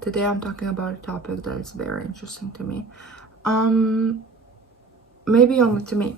Today I'm talking about a topic that is very interesting to me. Maybe only to me.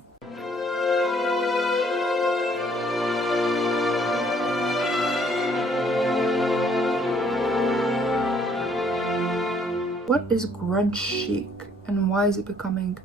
What is grunge chic and why is it becoming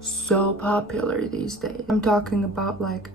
so popular these days? I'm talking about like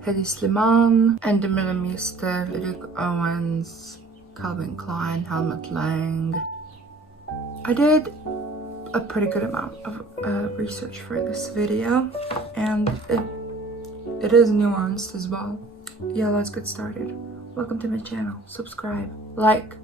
Hedi, Slimane and Demeulemeester, Owens, Calvin Klein, Helmut Lang. I did a pretty good amount of research for this video, and it is nuanced as well. Yeah, let's get started. Welcome to my channel. Subscribe, like,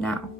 now.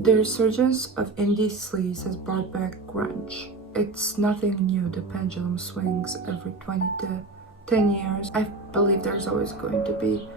The resurgence of indie sleaze has brought back grunge. It's nothing new. The pendulum swings every 20 to 10 years. I believe there's always going to be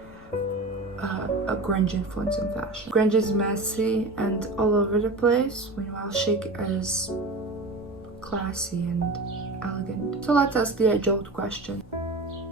a grunge influence in fashion. Grunge is messy and all over the place, meanwhile chic is classy and elegant. So let's ask the age-old question.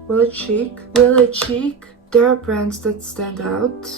Will it chic? Will it chic? There are brands that stand out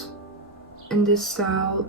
in this style,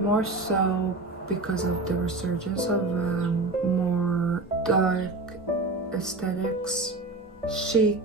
more so because of the resurgence of more dark aesthetics. Chic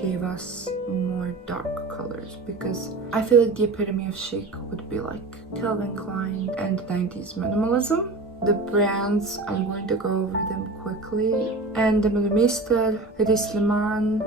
gave us more dark colors because I feel like the epitome of chic would be like Calvin Klein and 90s minimalism. The brands, I'm going to go over them quickly. And Demeulemeester, Hedi, Slimane,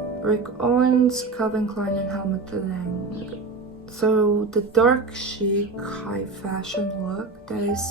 Owens, Calvin Klein and Helmut Lang. So the dark chic high fashion look that is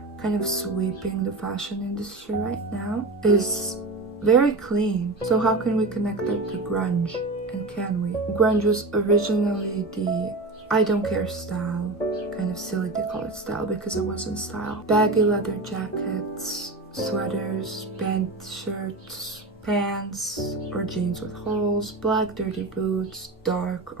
kind of sweeping the fashion industry right now is very clean. So how can we connect that to grunge? And can we? Grunge was originally the I don't care style, kind of silly to call it style because it wasn't style. Baggy leather jackets, sweaters, band shirts, pants or jeans with holes, black dirty boots, dark,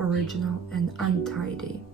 original and untidy.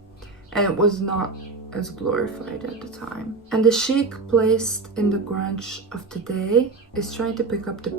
And it was not as glorified at the time. And the chic placed in the grunge of today is trying to pick up the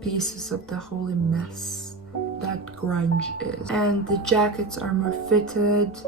pieces of the holy mess that grunge is. And the jackets are more fitted,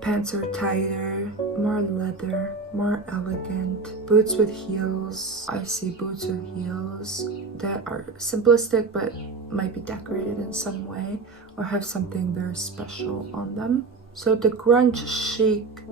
pants are tighter, more leather, more elegant, boots with heels. I see boots with heels that are simplistic but might be decorated in some way or have something very special on them. So the grunge chic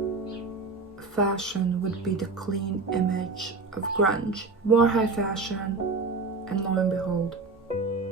fashion would be the clean image of grunge. More high fashion and lo and behold,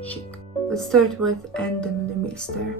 chic. Let's start with Demeulemeester.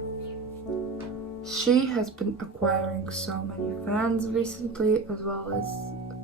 She has been acquiring so many fans recently, as well as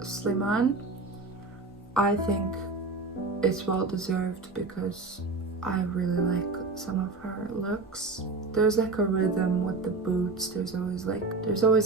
Slimane. I think it's well deserved because I really like some of her looks. There's like a rhythm with the boots. There's always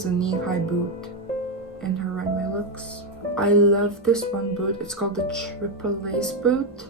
a knee-high boot in her runway looks. I love this one boot. It's called the triple lace boot,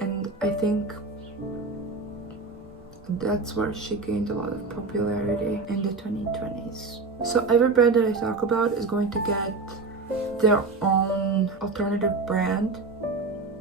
and I think that's where she gained a lot of popularity in the 2020s. So every brand that I talk about is going to get their own alternative brand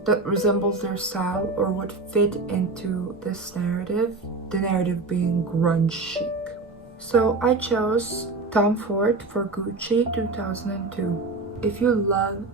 that resembles their style or would fit into this narrative, the narrative being grunge chic. So I chose Tom Ford for Gucci 2002. If you love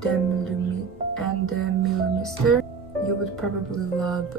Demeulemeester, you would probably love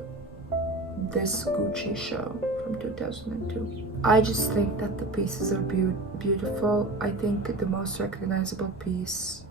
this Gucci show from 2002. I just think that the pieces are beautiful. I think the most recognizable piece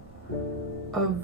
of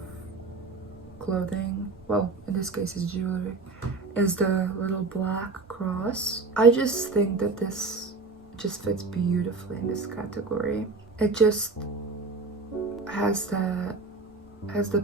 clothing, well, in this case is jewelry, is the little black cross. I just think that this just fits beautifully in this category. It just has the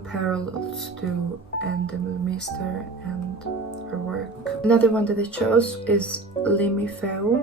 parallels to Demeulemeester and her work. Another one that I chose is Limifeu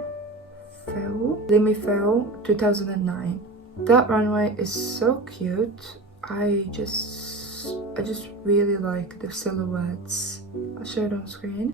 2009. That runway is so cute. I just really like the silhouettes. I'll show it on screen.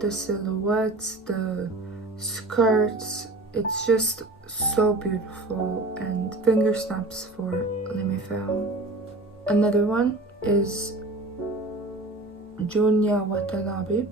The silhouettes, the skirts, it's just so beautiful, and finger snaps for Limifeu. Another one is Junya Watanabe.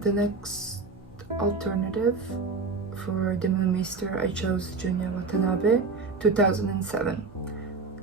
The next alternative for Demeulemeester, I chose Junya Watanabe 2007.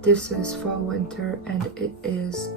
This is fall winter and it is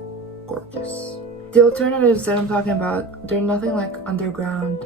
gorgeous. The alternatives that I'm talking about, they're nothing like underground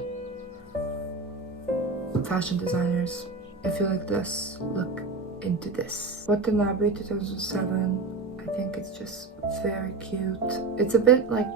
fashion designers. If you like this, look into this. Watanabe 2007, I think it's just very cute. It's a bit like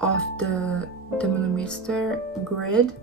off the Demeulemeester grid,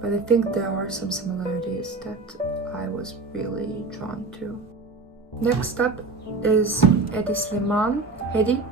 but I think there are some similarities that I was really drawn to. Next up is Slimane, Hedi,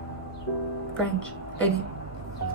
French, Hedi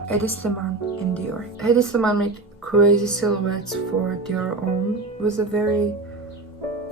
Slimane in Dior. Hedi Slimane made crazy silhouettes for Dior Homme. It was a very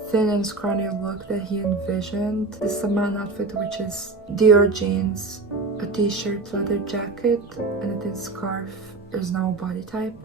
thin and scrawny look that he envisioned. The Slimane outfit, which is Dior jeans, a t-shirt, leather jacket, and a thin scarf. There's no body type.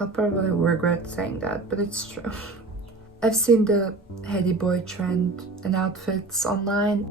I'll probably regret saying that, but it's true. I've seen the Hedi boy trend in outfits online,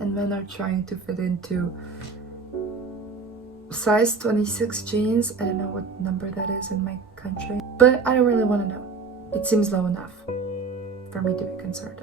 and men are trying to fit into size 26 jeans. I don't know what number that is in my country, but I don't really want to know. It seems low enough for me to be concerned.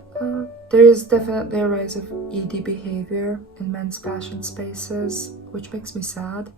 There is definitely a rise of ED behavior in men's fashion spaces, which makes me sad.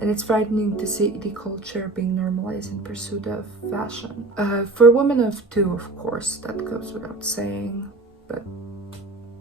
And it's frightening to see ED culture being normalized in pursuit of fashion. For women of too, of course, that goes without saying, but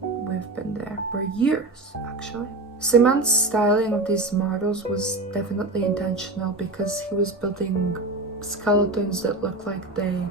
we've been there for years, actually. Slimane's styling of these models was definitely intentional because he was building skeletons that look like they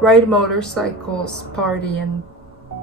ride motorcycles, party, and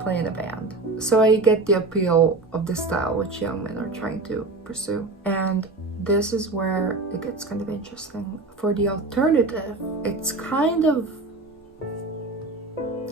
play in a band. So I get the appeal of the style which young men are trying to pursue. And this is where it gets kind of interesting. For the alternative, it's kind of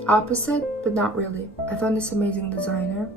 opposite, but not really. I found this amazing designer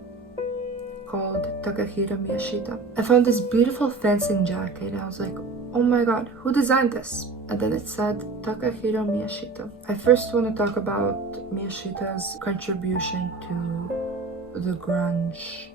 called Takahiro Miyashita. I found this beautiful fencing jacket and I was like, oh my god, who designed this? And then it said Takahiro Miyashita. I first want to talk about Miyashita's contribution to the grunge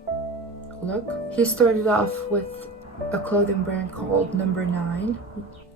look. He started off with a clothing brand called Number 9,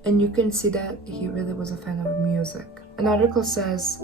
and you can see that he really was a fan of music. An article says,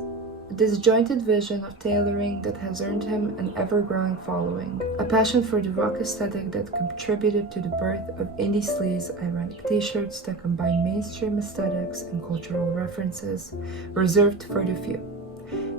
a disjointed vision of tailoring that has earned him an ever-growing following, a passion for the rock aesthetic that contributed to the birth of indie sleaze, ironic t-shirts that combine mainstream aesthetics and cultural references reserved for the few.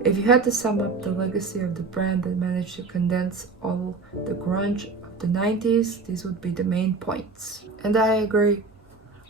If you had to sum up the legacy of the brand that managed to condense all the grunge of the 90s, these would be the main points. And I agree.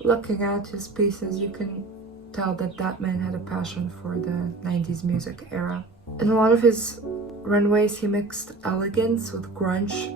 Looking at his pieces, you can tell that that man had a passion for the 90s music era. In a lot of his runways, he mixed elegance with grunge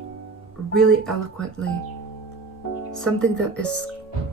really eloquently. Something that is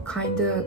kinda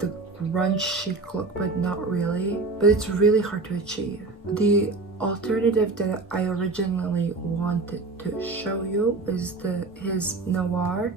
the grunge chic look, but not really. But it's really hard to achieve. The alternative that I originally wanted to show you is his Noir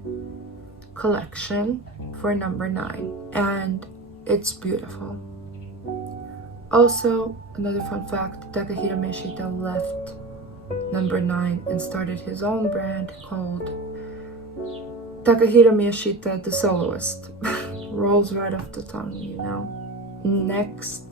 collection for Number 9, and it's beautiful. Also, another fun fact, Takahiro Miyashita left Number 9 and started his own brand called Takahiro Miyashita the Soloist. Rolls right off the tongue, you know. Next,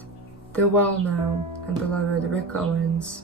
the well-known and beloved Rick Owens.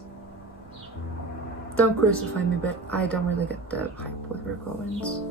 Don't crucify me, but I don't really get the hype with Rick Owens.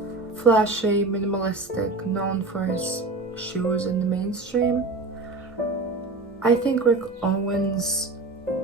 Flashy, minimalistic, known for his shoes in the mainstream. I think Rick Owens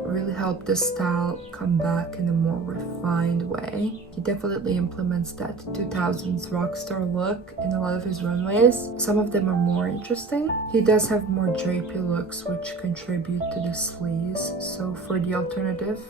really helped the style come back in a more refined way. He definitely implements that 2000s rock star look in a lot of his runways. Some of them are more interesting. He does have more drapey looks which contribute to the sleeves. So for the alternative,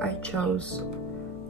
I chose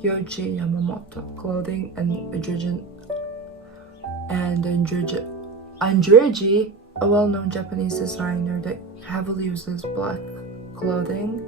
Yohji Yamamoto clothing and Andreji, a well-known Japanese designer that heavily uses black clothing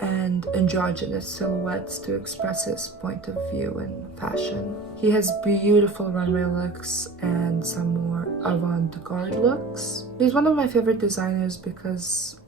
and androgynous silhouettes to express his point of view in fashion. He has beautiful runway looks and some more avant-garde looks. He's one of my favorite designers because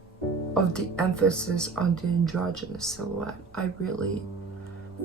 of the emphasis on the androgynous silhouette. I really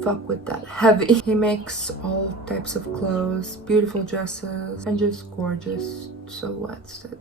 fuck with that heavy. He makes all types of clothes, beautiful dresses, and just gorgeous silhouettes that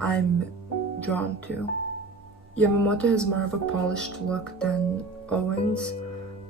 I'm drawn to. Yamamoto has more of a polished look than Owens,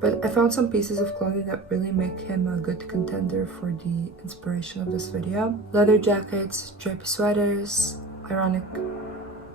but I found some pieces of clothing that really make him a good contender for the inspiration of this video. Leather jackets, drapey sweaters, ironic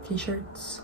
t-shirts.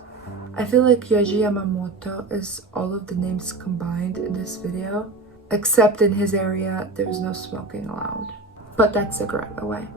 I feel like Yohji Yamamoto is all of the names combined in this video, except in his area there was no smoking allowed. But that's cigarette away.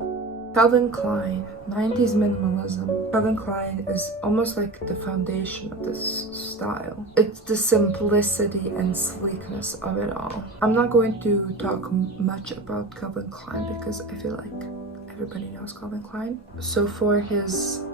Calvin Klein, 90s minimalism. Calvin Klein is almost like the foundation of this style. It's the simplicity and sleekness of it all. I'm not going to talk much about Calvin Klein because I feel like everybody knows Calvin Klein. So for his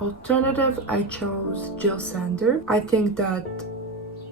alternative, I chose Jill Sander. I think that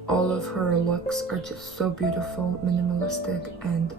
all of her looks are just so beautiful, minimalistic, and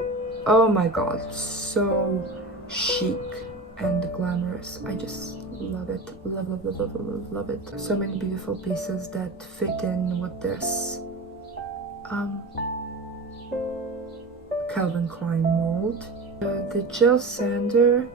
oh my god, so chic and glamorous. I just love it. Love it. So many beautiful pieces that fit in with this Calvin Klein mold. The Jill Sander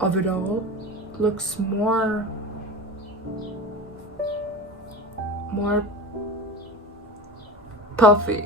of it all looks more puffy.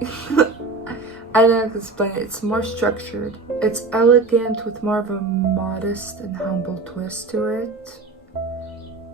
I don't know how to explain it. It's more structured. It's elegant with more of a modest and humble twist to it.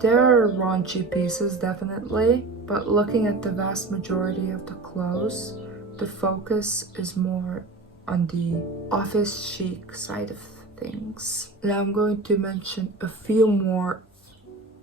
There are raunchy pieces, definitely, but looking at the vast majority of the clothes, the focus is more on the office chic side of things. Now I'm going to mention a few more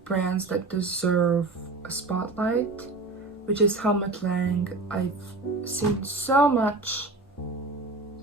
brands that deserve a spotlight, which is Helmut Lang. I've seen so much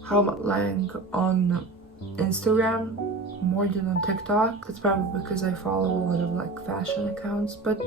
Helmut Lang on Instagram more than on TikTok. It's probably because I follow a lot of like fashion accounts, but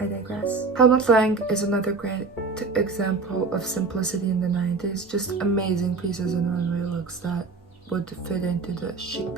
I digress. Helmut Lang is another great example of simplicity in the 90s. Just amazing pieces and runway looks that would fit into the chic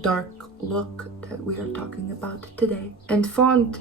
dark look that we are talking about today. And Fond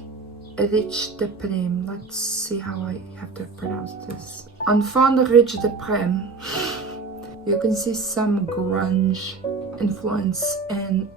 Rich de Prem. Let's see how I have to pronounce this. On Fond Rich de Prem, you can see some grunge influence in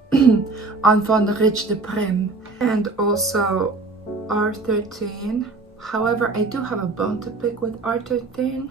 Enfant Rich de Prem and also R13. However, I do have a bone to pick with R13.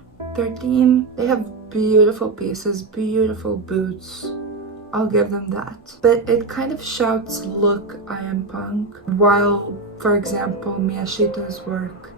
They have beautiful pieces, beautiful boots. I'll give them that. But it kind of shouts, look, I am punk. While, for example, Miyashita's work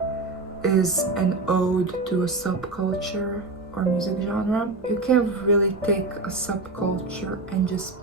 is an ode to a subculture or music genre. You can't really take a subculture and just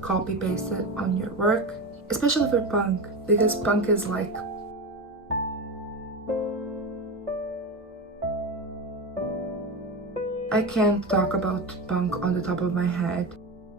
copy paste it on your work, especially for punk, because punk is like I can't talk about punk on the top of my head.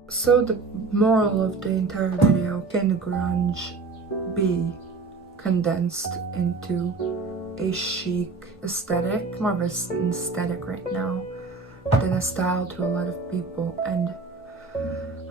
So the moral of the entire video, can grunge be condensed into a chic aesthetic, more of an aesthetic right now than a style to a lot of people? And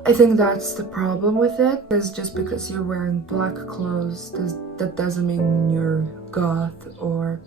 I think that's the problem with it, is just because you're wearing black clothes, that doesn't mean you're goth or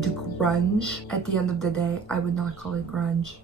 do grunge. At the end of the day, I would not call it grunge.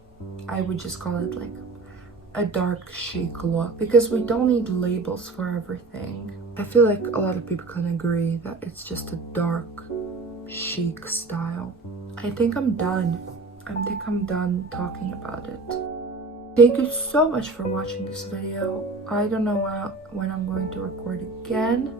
I would just call it like a dark chic look, because we don't need labels for everything. I feel like a lot of people can agree that it's just a dark chic style. I think I'm done talking about it. Thank you so much for watching this video. I don't know when I'm going to record again.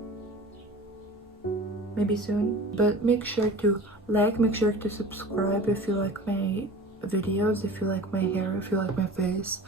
Maybe soon. But make sure to like, make sure to subscribe if you like my videos, if you like my hair, if you like my face.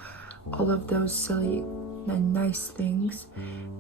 All of those silly and nice things.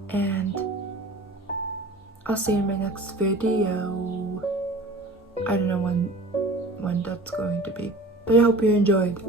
And I'll see you in my next video. I don't know when that's going to be. But I hope you enjoyed.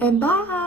And bye!